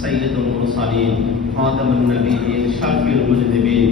সাইয়্যিদুল মুরসালিন খাতামুন নবিয়্যিন শাফিউল মুজদিবিন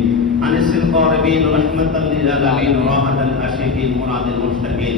আনিসুল কারিবিন রাহমাতাল লিল আলামিন রাহাতাল আশিকিন মুরাদিল মুশতাকিন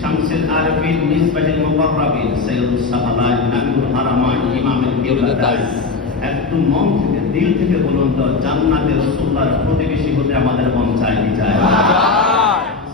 শামসুল আরিফিন মিসবাহুল মুকাররাবিন সাইয়্যিদুস সাহাবাত নাবিউল হারামাইন ইমামুল কিবলাতাইন। একটু মন থেকে দিল থেকে বলুন তো, জান্নাতে রাসূলুল্লাহর প্রতিবেশী হতে আমাদের মন চায় কি চায়?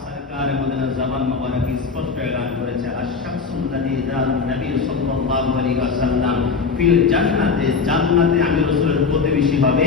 সরকার মদিনা জবান মুবারক স্পষ্ট এলান করেছে, আশ-শাখসুল্লাযী যারা নবী সাল্লাল্লাহু আলাইহি ওয়াসাল্লাম ফিল জান্নাতে, জান্নাতে আমি রাসূলের প্রতিবেশী হবে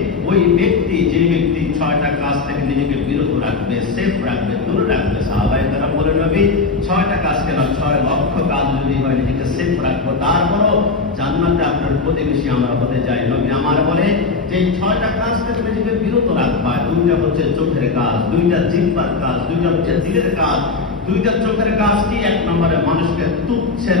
ওই ব্যক্তি যে ব্যক্তি 6টা কাজ থেকে নিজেকে বিরত রাখবে, সেফ রাখবে, দূরে রাখবে। সাহাবায়ে কেরাম বলেন, নবী 6টা কাজ কেন, 6 লক্ষ কাজ যদি হয় নিজেকে সেফ রাখবো, তারপরও জান্নাতে আপনার প্রতিবেশী আমরা হতে চাই। নবী আমার বলে যে 6টা কাজ থেকে নিজেকে বিরত রাখবা, 2টা হচ্ছে চোখের কাজ, 2টা জিহ্বার কাজ, 2টা হচ্ছে দিলের কাজ। 2টা চোখের কাজ কি? 1 নম্বরে মানুষকে তুচ্ছের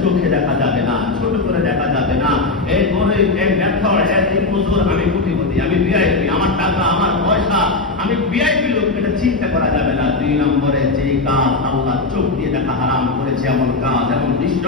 চোখে দেখা যাবে না, ছোট করে দেখা যাবে না। এই গরিব, এই মেথর, এই দিনমজুর, আমি কোটিপতি, আমি ভিআইপি, আমার টাকা, আমার পয়সা, আমি ভিআইপি লোক, এটা চিন্তা করা যাবে না। 2 নম্বরে যে কাজ আল্লাহ চোখ দিয়ে দেখা হারাম করেছে, এমন কাজ, এমন দৃশ্য,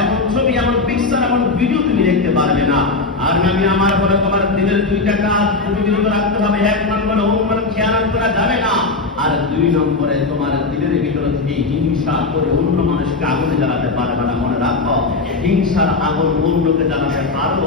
এমন ছবি, এমন পিকচার, এমন ভিডিও তুমি দেখতে পারবে না। আর নবী আমার বলে তোমার দিলের 2টা কাজ তুমি বিরত রাখতে হবে। 1 নম্বরে অন্যের খেয়ানত করা যাবে না, আর 2 নম্বরে তোমার দিলের ভিতরে থেকে হিংসা করে অন্য মানুষকে আগুনে জ্বালাতে পারবে না। মনে রাখো, হিংসার আগুন অন্যকে জ্বালাতে পারো,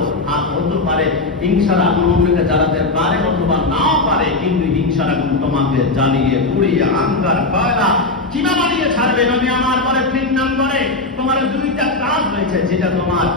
হতে পারে হিংসার আগুন অন্যকে জ্বালাতে পারে অথবা নাও পারে, কিন্তু হিংসার আগুন তোমাকে জ্বালিয়ে পুড়িয়ে আঙ্গার কয়লা কিনা বানিয়ে ছাড়বে। নবী আমার বলে 3 নম্বরে তোমার 2টা কাজ রয়েছে যেটা তোমার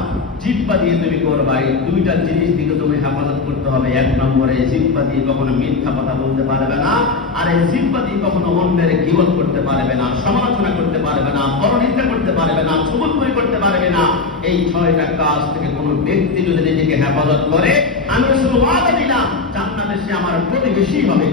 জিহ্বা দিয়ে তুমি করবা। এই 2টা জিনিস দিকে তুমি হেফাজত করতে হবে। 1 নম্বরে জিহ্বা দিয়ে কখনো মিথ্যা কথা বলতে পারবে না, আর এই জিহ্বা দিয়ে কখনো অন্যের গীবত করতে পারবে না, সমালোচনা করতে পারবে না, পরনিন্দা করতে পারবে না, চুগলখড়ি করতে পারবে না। এই 6টা কাজ থেকে কোনো ব্যক্তি যদি নিজেকে হেফাজত করে, আমি রাসূল ওয়াদা দিলাম জান্নাতে সে আমার প্রতিবেশী হবে।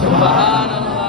সুবহানাল্লাহ।